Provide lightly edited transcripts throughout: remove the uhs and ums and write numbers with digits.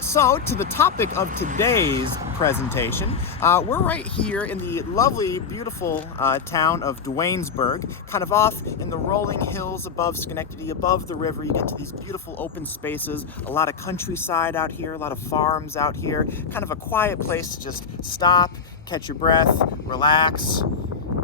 So, to the topic of today's presentation, we're right here in the lovely, beautiful town of Duanesburg, kind of off in the rolling hills above Schenectady, above the river. You get to these beautiful open spaces, a lot of countryside out here, a lot of farms out here, kind of a quiet place to just stop, catch your breath, relax.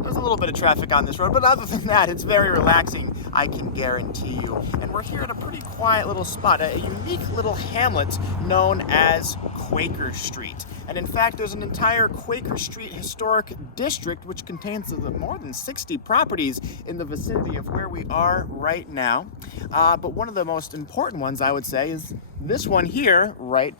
There's a little bit of traffic on this road, but other than that, it's very relaxing, I can guarantee you. And we're here at a pretty quiet little spot, a unique little hamlet known as Quaker Street. And in fact, there's an entire Quaker Street historic district which contains more than 60 properties in the vicinity of where we are right now. But one of the most important ones, I would say, is this one here right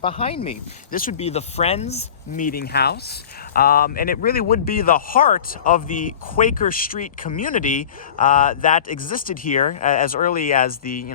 behind me. This would be the Friends Meeting House, and it really would be the heart of the Quaker Street community that existed here as early as the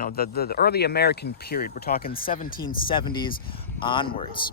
early American period. We're talking 1770s onwards.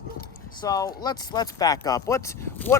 So let's back up. What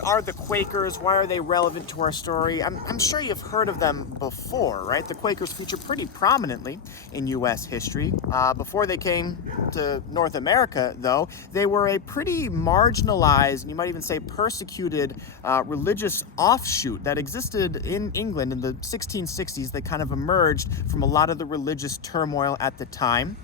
are the Quakers? Why are they relevant to our story? I'm sure you've heard of them before, right? The Quakers feature pretty prominently in U.S. history. Before they came to North America, though, they were a pretty marginalized, and you might even say persecuted, religious offshoot that existed in England in the 1660s. They kind of emerged from a lot of the religious turmoil at the time.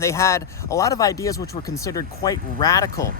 They had a lot of ideas which were considered quite radical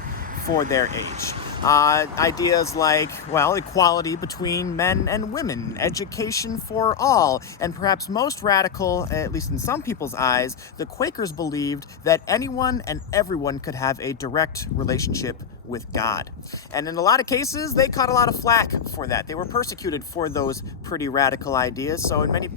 for their age. Ideas like, well, equality between men and women, education for all, and perhaps most radical, at least in some people's eyes, the Quakers believed that anyone and everyone could have a direct relationship with God. And in a lot of cases, they caught a lot of flack for that. They were persecuted for those pretty radical ideas, so in many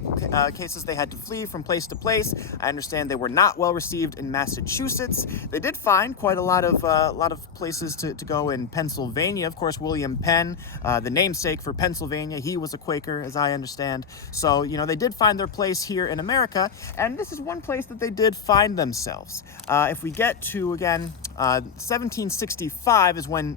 cases they had to flee from place to place. I understand they were not well received in Massachusetts. They did find quite a lot of places to go in Pennsylvania. Of course, William Penn, the namesake for Pennsylvania, he was a Quaker, as I understand. So, they did find their place here in America, and this is one place that they did find themselves. If we get to, again, 1765 is when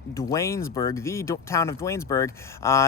Duanesburg, the town of Duanesburg,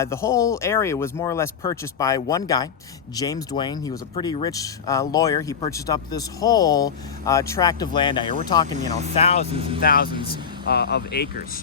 the whole area was more or less purchased by one guy, James Duane. He was a pretty rich lawyer. He purchased up this whole tract of land out here. We're talking, thousands and thousands of acres.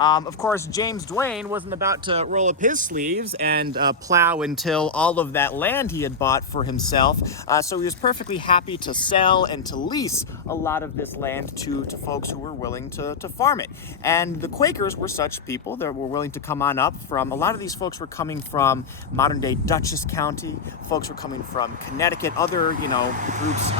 Of course, James Duane wasn't about to roll up his sleeves and plow until all of that land he had bought for himself. So he was perfectly happy to sell and to lease a lot of this land to folks who were willing to farm it. And the Quakers were such people that were willing to come on up from, a lot of these folks were coming from modern day Dutchess County. Folks were coming from Connecticut. Other, groups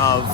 of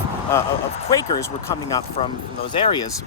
Quakers were coming up from those areas.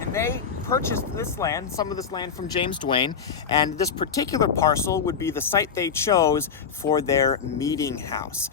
And they purchased this land, some of this land from James Duane, and this particular parcel would be the site they chose for their meeting house.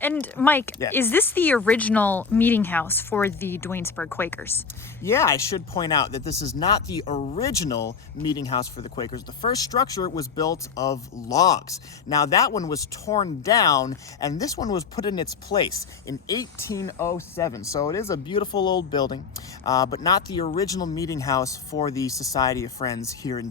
And Mike, Yeah. Is this the original meeting house for the Duanesburg Quakers? Yeah, I should point out that this is not the original meeting house for the Quakers. The first structure was built of logs. Now that one was torn down, and this one was put in its place in 1807. So it is a beautiful old building, but not the original meeting house for the Society of Friends here in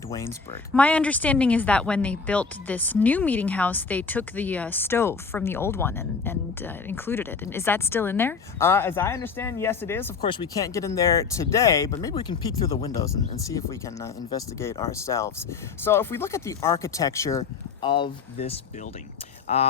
Duanesburg. My understanding is that when they built this new meeting house, they took the stove from the old one and included it. And is that still in there? As I understand, yes, it is. Of course, we can't get in there today, but maybe we can peek through the windows and see if we can investigate ourselves. So if we look at the architecture of this building,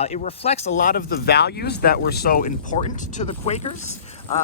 it reflects a lot of the values that were so important to the Quakers,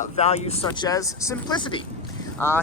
values such as simplicity,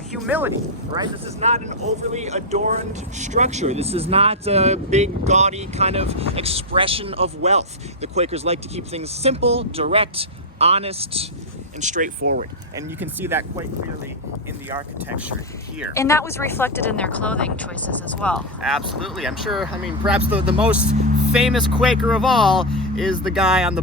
humility, right? This is not an overly adorned structure. This is not a big, gaudy kind of expression of wealth. The Quakers like to keep things simple, direct, honest, and straightforward. And you can see that quite clearly in the architecture here. And that was reflected in their clothing choices as well. Absolutely. I'm sure, perhaps the most famous Quaker of all is the guy on the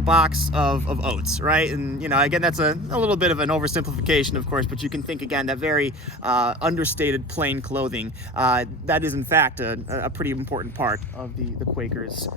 box of oats, right? And, you know, again, that's a little bit of an oversimplification, of course, but you can think, again, that very understated plain clothing, that is, in fact, a pretty important part of the Quakers'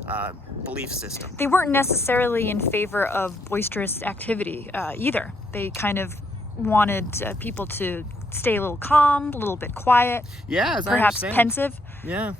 belief system. They weren't necessarily in favor of boisterous activity either. They kind of wanted people to stay a little calm, a little bit quiet, yeah, as perhaps I understand. pensive. Yeah.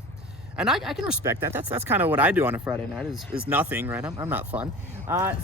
And I can respect that. That's kind of what I do on a Friday night is nothing, right? I'm not fun.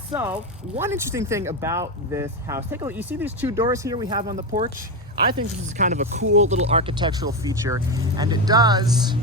So one interesting thing about this house, take a look. You see these two doors here we have on the porch? I think this is kind of a cool little architectural feature, and it does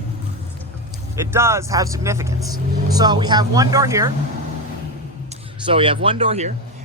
have significance. So we have one door here.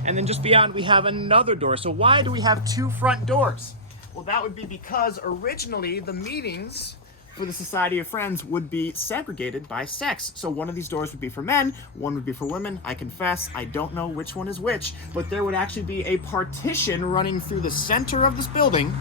And then just beyond we have another door. So why do we have two front doors? Well, that would be because originally the meetings for the Society of Friends would be segregated by sex. So one of these doors would be for men, one would be for women. I confess, I don't know which one is which, but there would actually be a partition running through the center of this building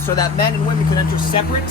so that men and women could enter separate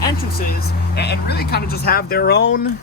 entrances and really kind of just have their own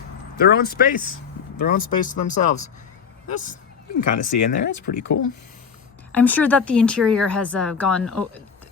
space to themselves. This, you can kind of see in there. It's pretty cool. I'm sure that the interior has gone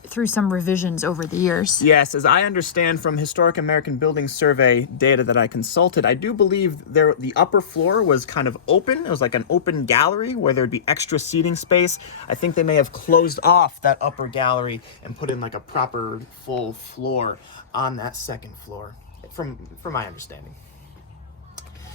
through some revisions over the years. Yes, as I understand from Historic American Building Survey data that I consulted, I do believe the upper floor was kind of open. It was like an open gallery where there would be extra seating space. I think they may have closed off that upper gallery and put in like a proper full floor on that second floor, from my understanding.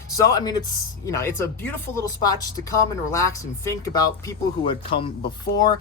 So, I mean, it's a beautiful little spot just to come and relax and think about people who had come before.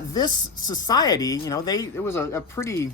This society, it was a pretty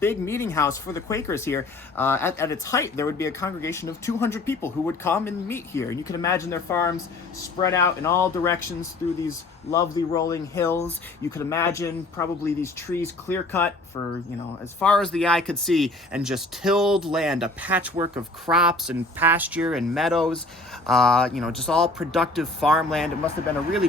big meeting house for the Quakers here. At its height, there would be a congregation of 200 people who would come and meet here. And you can imagine their farms spread out in all directions through these lovely rolling hills. You could imagine probably these trees clear cut for, as far as the eye could see, and just tilled land, a patchwork of crops and pasture and meadows, just all productive farmland. It must have been a really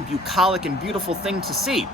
bucolic and beautiful thing to see.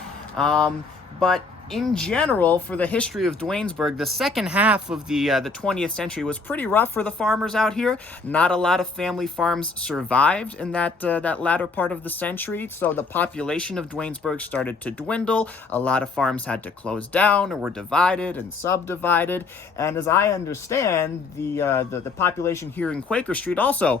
But in general, for the history of Duanesburg, the second half of the 20th century was pretty rough for the farmers out here. Not a lot of family farms survived in that latter part of the century, so the population of Duanesburg started to dwindle. A lot of farms had to close down or were divided and subdivided. And as I understand, the population here in Quaker Street also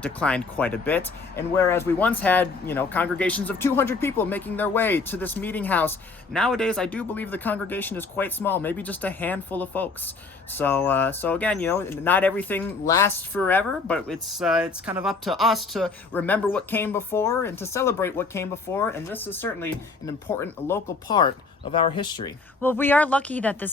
declined quite a bit. And whereas we once had, congregations of 200 people making their way to this meeting house, nowadays I do believe the congregation is quite small, maybe just a handful of folks. So again, not everything lasts forever, but it's kind of up to us to remember what came before and to celebrate what came before, and this is certainly an important local part of our history. Well, we are lucky that this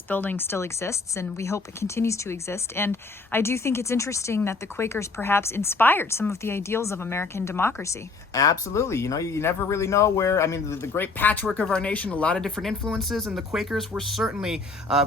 building still exists, and we hope it continues to exist. And I do think it's interesting that the Quakers perhaps inspired some of the ideals of American democracy. Absolutely. You never really know where, the great patchwork of our nation, a lot of different influences, and the Quakers were certainly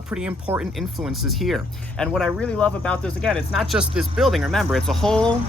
pretty important influences here. And what I really love about this, again, it's not just this building. Remember, it's a whole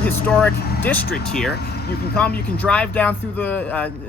historic district here. You can drive down through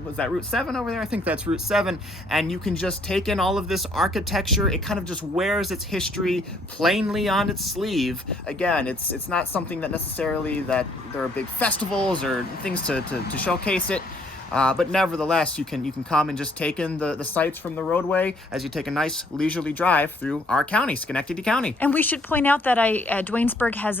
was that Route 7 over there? I think that's Route 7. And you can just take in all of this architecture. It kind of just wears its history plainly on its sleeve. Again, it's not something that necessarily that there are big festivals or things to showcase it. But nevertheless, you can come and just take in the sights from the roadway as you take a nice leisurely drive through our county, Schenectady County. And we should point out that Duanesburg has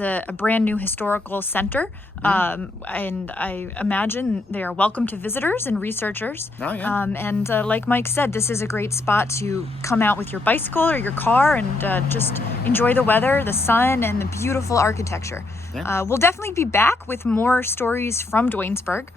a brand new historical center, and I imagine they are welcome to visitors and researchers. Oh, yeah. And like Mike said, this is a great spot to come out with your bicycle or your car and just enjoy the weather, the sun, and the beautiful architecture. Yeah. We'll definitely be back with more stories from Duanesburg,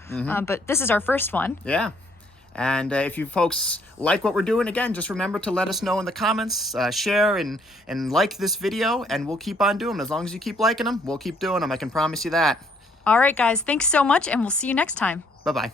but this is our first one. Yeah. And if you folks like what we're doing, again, just remember to let us know in the comments, share and like this video, and we'll keep on doing them. As long as you keep liking them, we'll keep doing them. I can promise you that. All right, guys. Thanks so much, and we'll see you next time. Bye-bye.